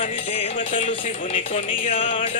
అని దేవతలు శివుని కొనియాడ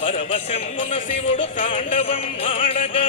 పరవశమున శివుడు తాండవం ఆడగా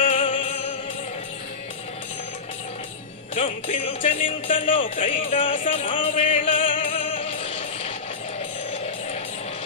కంపించనింతలో కైలాసమావేళ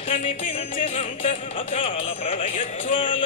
కనిపించినంత అకాల ప్రళయజ్వాల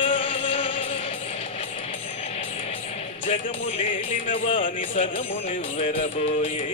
జగము లేలిన వాని సగము నివ్వెరబోయే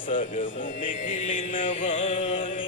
సగము మిగిలిన వాని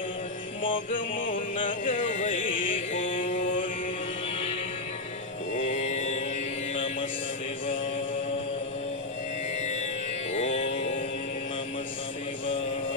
మొగము నగవైపోయి ఓం నమః శివాయ ఓం నమః శివాయ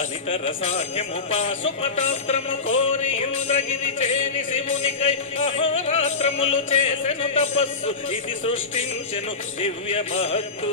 అనితర సాఖ్యము పాశుపతాస్త్రము కోరి ఇంద్రగిరి చేని శివునికై అహోరాత్రములు చేసెను తపస్సు ఇది సృష్టించెను దివ్య మహత్తు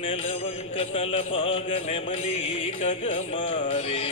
నెలవంక తలపాగ నెమలి కగమారే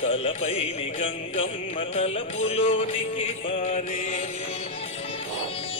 తలపైని గంగమ్మ తలపులోనికి పారే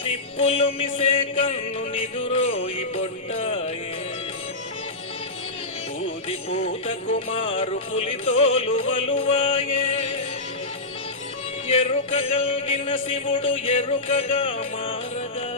నిప్పులు మిసే కన్ను నిదురోయి బొట్టాయే ఊది పూత కుమారు పులితోలు వలువాయే ఎరుకగల్గిన శివుడు ఎరుకగా మారగా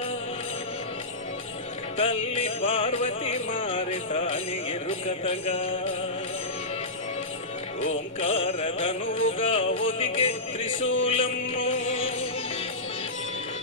తల్లి పార్వతి మారి తాని ఎరుకతగా ఓంకార ధనువుగా ఒదిగే త్రిశూలము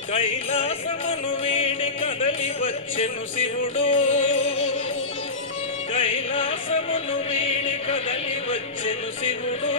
కైలాసమును వీడి కదలి వచ్చెను శివుడు కైలాసమును వీడి కదలి వచ్చెను శివుడు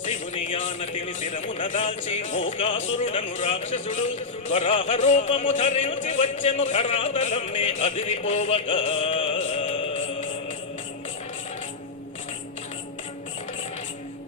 శివుని ఆనతిని శిరమున దాల్చి మూకాసురుడను రాక్షసుడు వరాహ రూపము ధరించి వచ్చెను ధరాతలమ్మే అదిరిపోవగా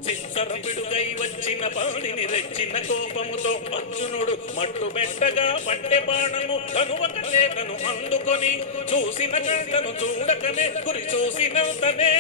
చిత్తరపిడుగై వచ్చిన పాడిని రెచ్చిన కోపముతో అర్జునుడు మట్టు బెట్టగా పట్టె బాణము కనువక చేతను అందుకొని చూసిన కంటను చూడకనే గురి చూసినంతనే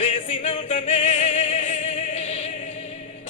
వేసినంతనే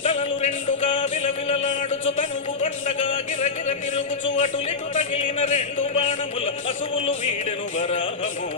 తలలు రెండుగా విలవిలలాడుచు తనువు కొండగా గిరగిర తిరుగుచు అటులిటు తగిలిన రెండు బాణముల అసువులు వీడెను వరాహము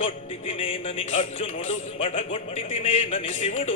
కొట్టి తినేనని అర్జునుడు పడగొట్టి తినేనని శివుడు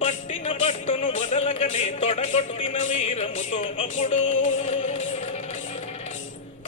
పట్టిన పట్టును వదలకనే తొడగొట్టిన వీరముతో అప్పుడు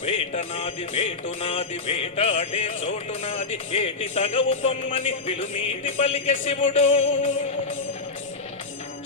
వేటనాది వేటునాది వేటాడే చోటునాది ఏటి తగవు పొమ్మని పిలుమీటి పలికె శివుడు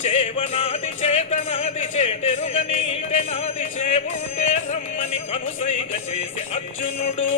చేవనాది చేతనాది చేటెరుగ నీటెనాది చేవుంటే రమ్మని కనుసైగ చేసి అర్జునుడు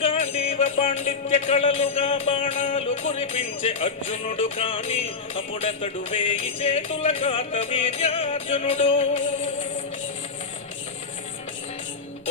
గాంధీవ పాండిత్య కళలుగా బాణాలు కురిపించే అర్జునుడు కాని అప్పుడతడు వేయి చేతుల కాత వీర్యార్జునుడు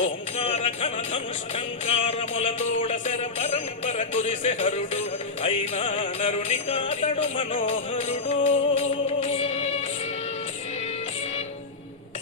ఓంకార ఘనధనుష్టంకారములతోడ శర పరంపర కురిసె హరుడు అయినా నరుని కాతడు మనోహరుడు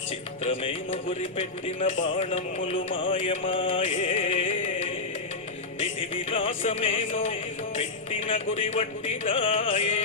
చిత్రమేను గురి పెట్టిన బాణములు మాయమాయే విధి విలాసమేమో పెట్టిన గురి వట్టిదాయే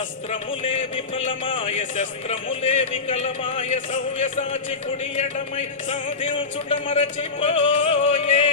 అస్త్రములే విఫలమాయ శస్త్రములే వికలమాయ సవ్యసాచి కుడి ఎడమై సాధించుట మరచిపోయే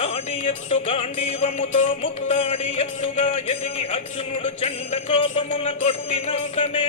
తాడి ఎత్తు గాంధీవముతో ముత్తాడి ఎత్తుగా ఎదిగి అర్జునుడు చండ కోపమున కొట్టినాతనే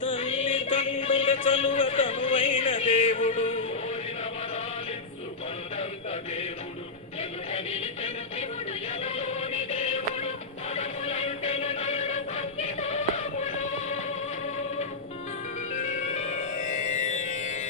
తల్లిదండ్రుల చలువ తనువైన దేవుడు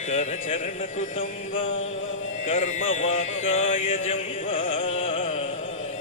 కరచరణ కృతం వా కర్మ వాక్కాయజం వా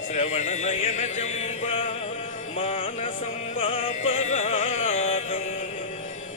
శ్రవణ నయనజం వా మానసం వా పరాధం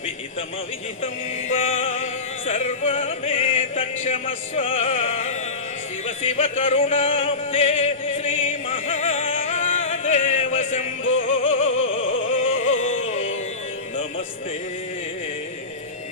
విహితమవిహితం వా సర్వమేత క్షమస్వ శివ శివ కరుణాబ్దే శ్రీ మహాదేవ శంభో నమస్తే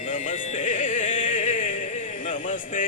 నమస్తే నమస్తే